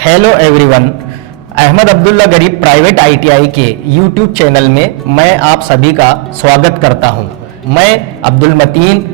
Hello everyone, Ahmad Abdullah Garib private ITI के YouTube channel में मैं आप सभी का स्वागत करता हूं। मैं Abdul Matin,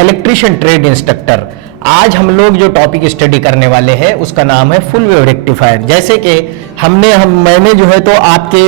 electrician trade instructor. आज हम लोग जो टॉपिक स्टडी करने वाले हैं उसका नाम है फुल वेव रेक्टिफायर। जैसे कि मैंने जो है तो आपके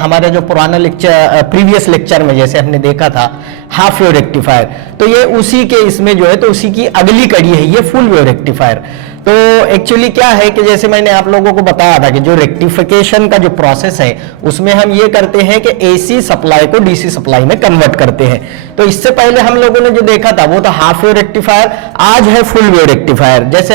हमारे जो पुराना लेक्चर प्रीवियस लेक्चर में जैसे हमने देखा था हाफ वेव रेक्टिफायर, तो ये उसी के इसमें जो है तो उसी की अगली कड़ी है ये फुल वेव रेक्टिफायर। तो एक्चुअली क्या है कि जैसे मैंने आप लोगों को बताया था कि जो रेक्टिफिकेशन का जो प्रोसेस है उसमें हम ये करते हैं कि एसी सप्लाई को डीसी सप्लाई में कन्वर्ट करते हैं। तो इससे पहले हम लोगों ने जो देखा था वो था हाफ वेव रेक्टिफायर, आज है फुल वेव रेक्टिफायर। जैसे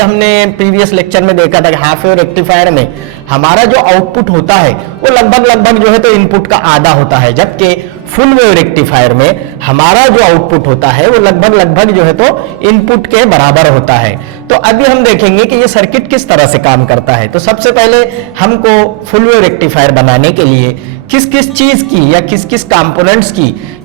हमने प्रीवियस लेक्चर में देखा था कि हाफ वेव रेक्टिफायर में हमारा जो आउटपुट होता है वो लगभग जो है तो इनपुट का आधा होता है, जबकि फुल वेव रेक्टिफायर में हमारा जो आउटपुट होता है वो लगभग जो है तो इनपुट के बराबर होता है। तो अभी हम देखेंगे कि ये सर्किट किस तरह से काम करता है। तो सबसे पहले हमको फुल वेव रेक्टिफायर बनाने के लिए किस किस चीज की या किस किस कंपोनेंट्स की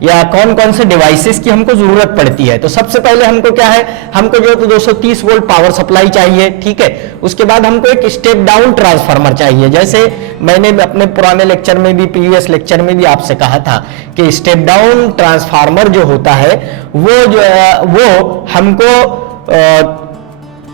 या कौन कौन से डिवाइसेस की हमको जरूरत पड़ती है। तो सबसे पहले हमको क्या है, हमको जो है तो 230 वोल्ट पावर सप्लाई चाहिए, ठीक है। उसके बाद हमको एक स्टेप डाउन ट्रांसफार्मर चाहिए। जैसे मैंने अपने पुराने लेक्चर में भी प्रीवियस लेक्चर में भी आपसे कहा था कि स्टेप डाउन ट्रांसफार्मर जो होता है वो हमको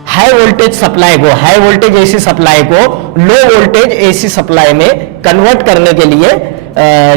हाई वोल्टेज सप्लाई को, हाई वोल्टेज एसी सप्लाई को लो वोल्टेज एसी सप्लाई में कन्वर्ट करने के लिए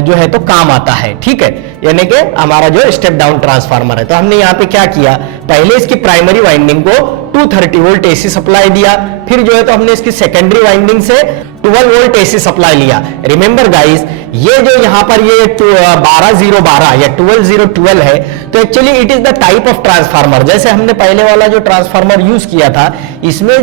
जो है तो काम आता है, ठीक है। यानी कि हमारा जो स्टेप डाउन ट्रांसफार्मर है, तो हमने यहाँ पे क्या किया, पहले इसकी प्राइमरी वाइंडिंग को 230 वोल्ट एसी सप्लाई दिया, फिर जो है तो हमने इसकी सेकेंडरी वाइंडिंग से 12 वोल्ट एसी सप्लाई लिया। रिमेंबर गाइस, ये जो यहाँ पर ये 12012 या 12012 है, तो actually it is the type of transformer. जैसे हमने पहले वाला जो ट्रांसफार्मर यूज किया था इसमें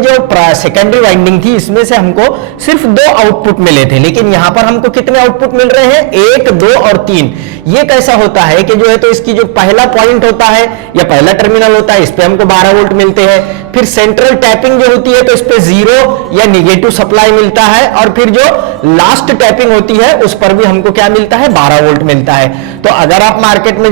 जो सेकेंडरी वाइंडिंग थी इसमें से हमको सिर्फ 2 आउटपुट मिले थे, लेकिन यहाँ पर हमको कितने आउटपुट मिल रहे हैं, 1, 2 और 3। ये कैसा होता है कि जो है तो इसकी जो पहला पॉइंट होता है या पहला टर्मिनल होता है इस पे हमको 12 वोल्ट मिलते हैं, फिर सेंट्रल टैपिंग जो होती है तो इस पे 0 या निगेटिव सप्लाई मिलता है, और फिर जो लास्ट टैपिंग होती है उस पर भी हमको क्या मिलता है, 12 वोल्ट मिलता है। तो अगर आप मार्केट में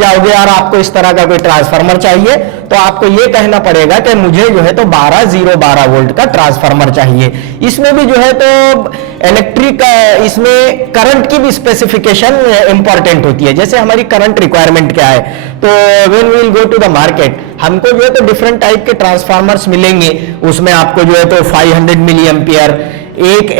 जाओगे और आपको इस तरह का कोई ट्रांसफार्मर चाहिए तो आपको यह कहना पड़ेगा कि मुझे जो है तो 12 वोल्ट का ट्रांसफार्मर चाहिए। इसमें भी जो है तो इलेक्ट्रिक इसमें करंट की भी स्पेसिफिकेशन इंपॉर्टेंट होती है। जैसे हमारी करंट रिक्वायरमेंट क्या है, तो when we will go to the market हमको जो है तो डिफरेंट टाइप के ट्रांसफार्मर्स मिलेंगे। उसमें आपको जो है तो 500 milli ampere, 1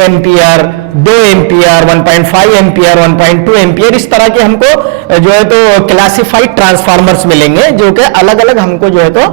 ampere, 2 ampere, 1.5 ampere, 1.2 ampere, इस तरह के हमको जो है तो क्लासिफाइड ट्रांसफार्मर्स मिलेंगे जो कि अलग अलग हमको जो है तो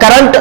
करंट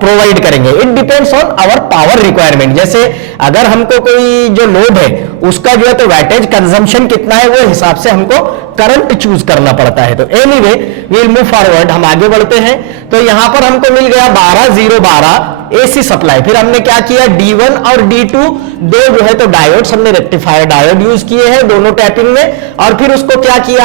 प्रोवाइड करेंगे। It depends on our power requirement. जैसे अगर हमको कोई जो लोड है उसका जो है तो वैटेज कंजम्पशन कितना है वो हिसाब से हमको करंट चूज करना पड़ता है। तो anyway we will move forward, हम आगे बढ़ते हैं। तो यहां पर हमको मिल गया 12012 एसी सप्लाई। फिर हमने क्या किया, D1 और D2 दो जो है तो डायोड्स हमने रेक्टिफायर डायोड यूज किए हैं दोनों टैपिंग में, और फिर उसको क्या किया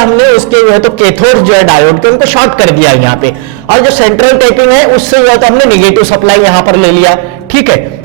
हमने, उसके जो है तो कैथोड जो है डायोड के उनको शॉर्ट कर दिया यहाँ पे, और जो सेंट्रल टैपिंग है उससे जो है तो हमने निगेटिव सप्लाई यहां पर ले लिया, ठीक है।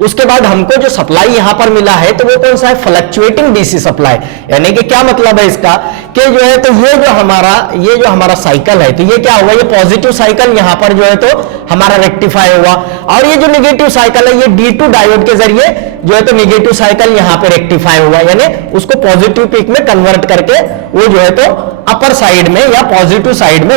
उसके बाद हमको जो सप्लाई यहां पर मिला है तो वो कौन सा है, फ्लक्चुएटिंग डीसी सप्लाई। यानी कि क्या मतलब है इसका कि जो है तो ये जो हमारा साइकिल है तो ये क्या हुआ, ये पॉजिटिव साइकिल यहां पर जो है तो हमारा रेक्टिफाई हुआ, और ये जो निगेटिव साइकिल है ये D2 डायोड के जरिए जो है तो निगेटिव साइकिल यहां पे रेक्टिफाई हुआ, यानी उसको पॉजिटिव पीक में कन्वर्ट करके वो जो है तो अपर साइड में या पॉजिटिव साइड में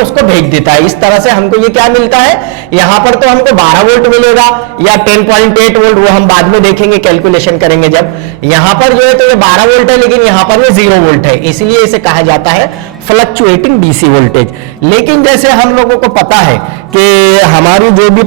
उसको भेज देता है। इस तरह से हमको ये क्या मिलता है, यहां पर तो हमको 12 वोल्ट मिलेगा या 10.8 वोल्ट, वो हम बाद में देखेंगे, कैलकुलेशन करेंगे जब। यहां पर जो है तो ये 12 वोल्ट है लेकिन यहां पर ये 0 वोल्ट है, इसलिए इसे कहा जाता है फ्लक्चुएटिंग डीसी वोल्टेज। लेकिन जैसे हम लोगों को पता है कि हमारी जो भी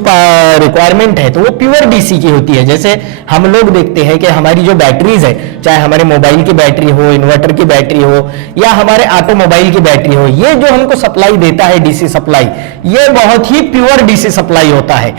रिक्वायरमेंट है तो वो प्योर डीसी की होती है। जैसे हम लोग देखते हैं कि हमारी जो बैटरीज है, चाहे हमारे मोबाइल की बैटरी हो, इन्वर्टर की बैटरी हो या हमारे ऑटोमोबाइल की बैटरी हो, ये जो हमको सप्लाई देता है डीसी सप्लाई, ये बहुत ही प्योर डीसी सप्लाई होता है,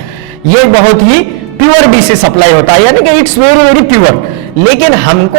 ये बहुत ही प्योर डीसी सप्लाई होता है, यानी कि इट्स वेरी वेरी प्योर। लेकिन हमको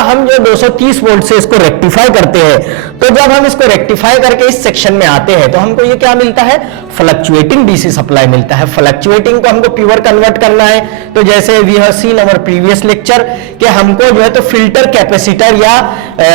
हम जो 230 वोल्ट से इसको रेक्टिफाई करते हैं, तो जब हम इसको रेक्टिफाई करके इस सेक्शन में आते हैं तो हमको ये क्या मिलता है, फ्लक्चुएटिंग डीसी सप्लाई मिलता है। फ्लक्चुएटिंग को हमको प्योर कन्वर्ट करना है, तो जैसे we have seen our previous lecture कि हमको जो है तो फिल्टर कैपेसिटर या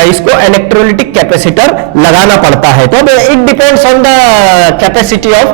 इसको इलेक्ट्रोलिटिक कैपेसिटर लगाना पड़ता है। तो it depends on the capacity of,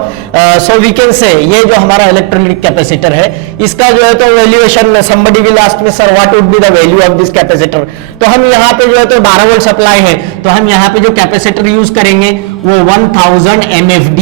so we can say ये जो हमारा इलेक्ट्रोलिटिक कैपेसिटर है इसका जो है तो valuation, somebody will ask me sir what would be the value of this capacitor. तो हम यहाँ पे जो है तो 12 वोल्ट सप्लाई है, तो हम यहाँ पे जो कैपेसिटर यूज करेंगे वो 1000 MFD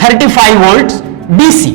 35 volt DC,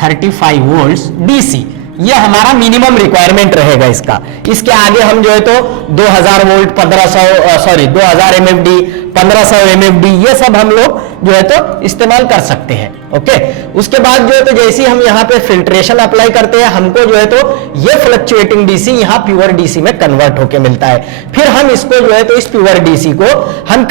35 volt DC, ये हमारा मिनिमम रिक्वायरमेंट रहेगा इसका। इसके आगे हम जो है तो 2000 वोल्ट 2000 MFD 1500 MFD ये सब हम लोग जो है तो इस्तेमाल कर सकते हैं। ओके, उसके बाद जो है तो जैसे ही हम यहाँ पे फिल्ट्रेशन अप्लाई करते हैं, हमको जो है तो ये फ्लक्चुएटिंग डीसी यहाँ प्योर डीसी में कन्वर्ट होके मिलता है। फिर हम इसको जो है तो इस प्योर डीसी को हम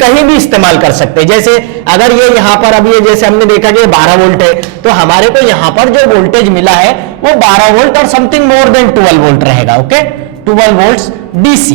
कहीं भी इस्तेमाल कर सकते हैं। जैसे अगर ये यहाँ पर अभी जैसे हमने देखा कि 12 वोल्ट है, तो हमारे को यहाँ पर जो वोल्टेज मिला है वो 12 वोल्ट और समथिंग मोर देन 12 वोल्ट रहेगा। Okay, 12 volt DC.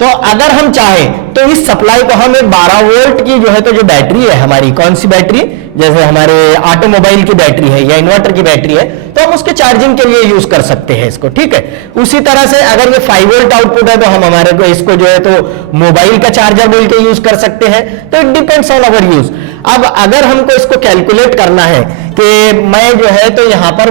तो अगर हम चाहें तो इस सप्लाई को हम एक 12 वोल्ट की जो है तो जो बैटरी है हमारी, कौन सी बैटरी, जैसे हमारे ऑटोमोबाइल की बैटरी है या इन्वर्टर की बैटरी है, तो हम उसके चार्जिंग के लिए यूज कर सकते हैं इसको। ठीक है, उसी तरह से अगर ये 5 वोल्ट आउटपुट है तो हम हमारे को इसको जो है तो मोबाइल का चार्जर बोल के यूज कर सकते हैं। तो it depends on our use. अब अगर हमको इसको कैलकुलेट करना है कि मैं जो है तो यहां पर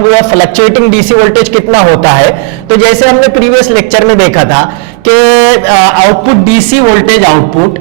वो फ्लक्चुएटिंग डीसी वोल्टेज कितना होता है, तो जैसे हमने प्रीवियस लेक्चर में देखा था कि output DC voltage output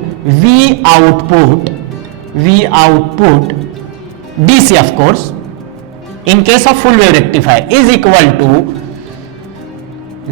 V output DC of course in case of full wave rectifier is equal to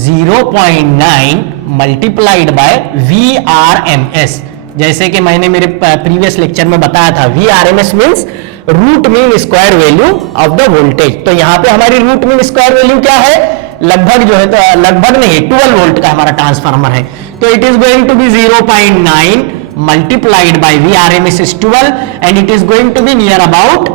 0.9 multiplied by VRMS। जैसे कि मैंने मेरे प्रीवियस लेक्चर में बताया था, VRMS means root mean square value of the voltage. तो यहां पे हमारी रूट मीन स्क्वायर वैल्यू क्या है, लगभग जो है तो लगभग नहीं, 12 वोल्ट का हमारा ट्रांसफार्मर है, तो it is going to be 0.9 multiplied by VRMS is 12 and it is going to be near about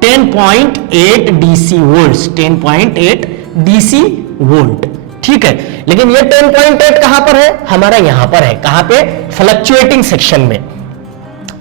10.8 DC volts, 10.8 DC volt. ठीक है, लेकिन ये 10.8 कहां पर है, हमारा यहां पर है, कहां पे, फ्लक्चुएटिंग सेक्शन में,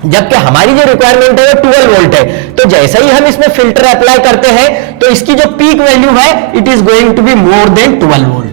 जबकि हमारी जो रिक्वायरमेंट है वो 12 वोल्ट है। तो जैसे ही हम इसमें फिल्टर अप्लाई करते हैं तो इसकी जो पीक वैल्यू है it is going to be more than 12 volt.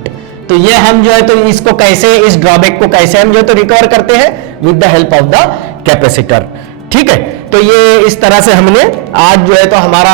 तो ये हम जो है तो इसको कैसे, इस ड्रॉबैक को कैसे हम जो है तो रिकवर करते हैं, with the help of the capacitor. ठीक है, तो ये इस तरह से हमने आज जो है तो हमारा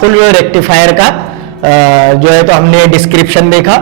फुल वेव रेक्टिफायर का जो है तो हमने डिस्क्रिप्शन देखा।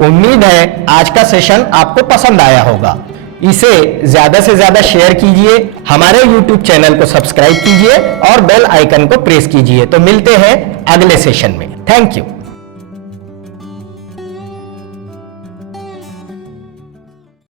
उम्मीद है आज का सेशन आपको पसंद आया होगा। इसे ज्यादा से ज्यादा शेयर कीजिए, हमारे YouTube चैनल को सब्सक्राइब कीजिए और बेल आइकन को प्रेस कीजिए। तो मिलते हैं अगले सेशन में। Thank you.